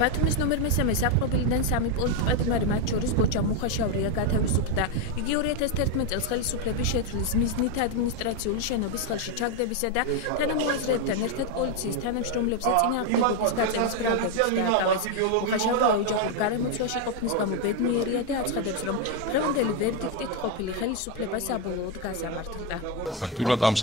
ბათუმის ნომერ მესამე საპყრობილიდან 3 პოლიტპატიმარი, მათ შორის გოჩა მუხაშავრია გათავისუფლდა. იგი 2011 წელს ხელისუფლების შეცვლის მიზნით ადმინისტრაციული შენობის ხელში ჩაგდებისა და თანამოაზრეებთან ერთად პოლიციის თანამშრომლებზე წინააღმდეგობის გაწევის ბრალდებით დააკავეს. მუხაშავრა ოჯახურ გარემოცვაში ყოფნის გამო ბედნიერია და აცხადებს, რომ დღევანდელი ვერდიქტით ყოფილი ხელისუფლება საბოლოოდ გასამართლდა. ფაქტურად ამ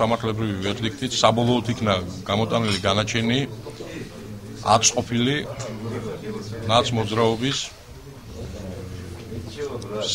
სამართლებრივი ვერდიქტით საბოლოოდ იქნა გამოტანილი განაჩენი აქვს ყოფილი ნაცმოძრაობის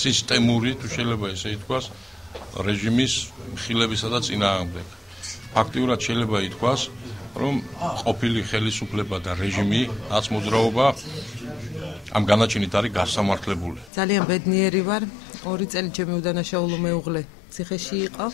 სისტემური, თუ შეიძლება ესე ითქვას, რეჟიმის მხილებისა და წინააღმდეგ. ფაქტიურად შეიძლება ითქვას, რომ ყოფილი ხელისუფლება და რეჟიმი, ნაცმოძრაობა ამ განაჩენით არის გასამართლებული. ძალიან ბედნიერი ვარ, 2 წელი ჩემი უდანაშაულო მეუღლე ციხეში იყო.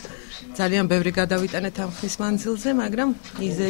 ძალიან ბევრი გადავიტანეთ ამ ხნის მანძილზე, მაგრამ იზე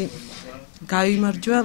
გაიმარჯვა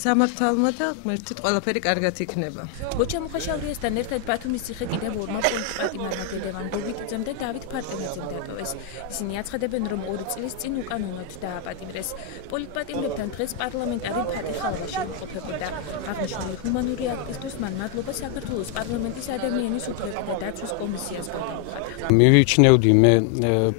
სამართალმა და ღმერთით ყველაფერი კარგად იქნება. გოჩა მუხაშავრიასთან ერთად ბათუმის ციხე კიდევ ორმა პოლიტპატიმარმა გედევან გოგიტიძემ და დავით ფარტენაძემ დატოვეს. ისინი აცხადებენ, რომ 2 წლის წინ უკანონოდ დააპატიმრეს. პოლიტპატიმრებთან დღეს პარლამენტარი ფატი ხალვაში იმყოფებოდა. აღნიშნული ჰუმანური აქტისთვის მან მადლობა საქართველოს პარლამენტის ადამიანის უფლებათა დაცვის კომისიას გადაუხადა. მივიჩნევდი მე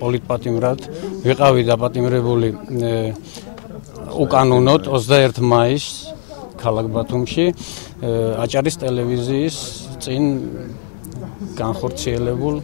პოლიტპატიმრად, ვიყავი დაპატიმრებული უკანონოდ 21 მაისს ქალაქ ბათუმში აჭარის ტელევიზიის წინ განხორციელებულ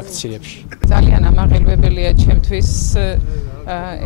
აქციებში. ძალიან ამაღელვებელია ჩემთვის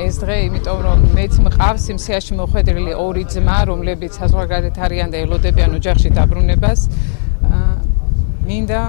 ეს დღე, იმიტომ რომ მეც მყავს იმ სიაში მოხვედრილი 2 ძმა, რომლებიც საზღვარგარეთ არიან და ელოდებიან ოჯახში დაბრუნებას. მინდა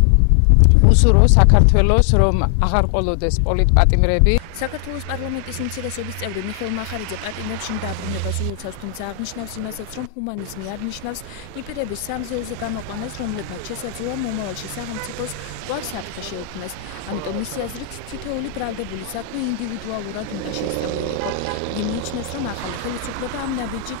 უსურო საქართველოს, რომ აღარ ყოლოდეს პოლიტპატიმრები. საქართველოს პარლამენტის უმცირესობის წევრი მიხეილ მახარიძე პატიმრებში დაბრუნებას ულოცავს, თუმცა აღნიშნავს იმასაც, რომ ჰუმანიზმი არ ნიშნავს მიპირების სამზეოზე გამოყვანას, რომლებმაც შესაძლოა მომავალში სახელმწიფოს კვლავ საფრთხე შეუქმნას. ამიტომ მისი აზრით თითოეული ბრალდებული საქმე ინდივიდუალურად უნდა შესწავლილიყო. იგი მიიჩნევს, რომ ახალი ხელისუფლება ამ ნაბიჯით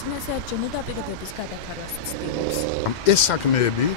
წინასაარჩევნო დაპირებების გადაფარვას ცდილობს. ეს საქმეები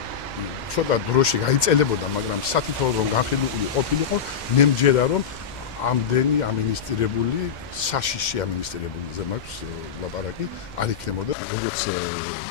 ცოტა დროში გაიწელებოდა, მაგრამ სათითაო რომ განხილული ყოფილიყო, მე მჯერა რომ ამდენი ამინისტრირებული, საშიში ამინისტრირებულიზე მაქვს ლაპარაკი არ იქნებოდა. როგორც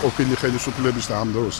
ყოფილი ხელისუფლების და ამ დროს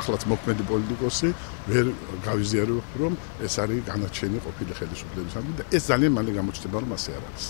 ახლაც მოქმედი პოლიტიკოსი ვერ გავიზიარებ, რომ ეს არის განაჩენი ყოფილი ხელისუფლებისგან და ეს ძალიან მალე გამოჩნდება, რომ ასე არ არის.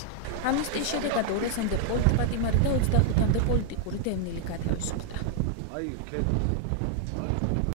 ამნისტიის შედეგად 200-მდე პოლიტპატიმარი და 25-მდე პოლიტიკური დევნილი გათავისუფლდა.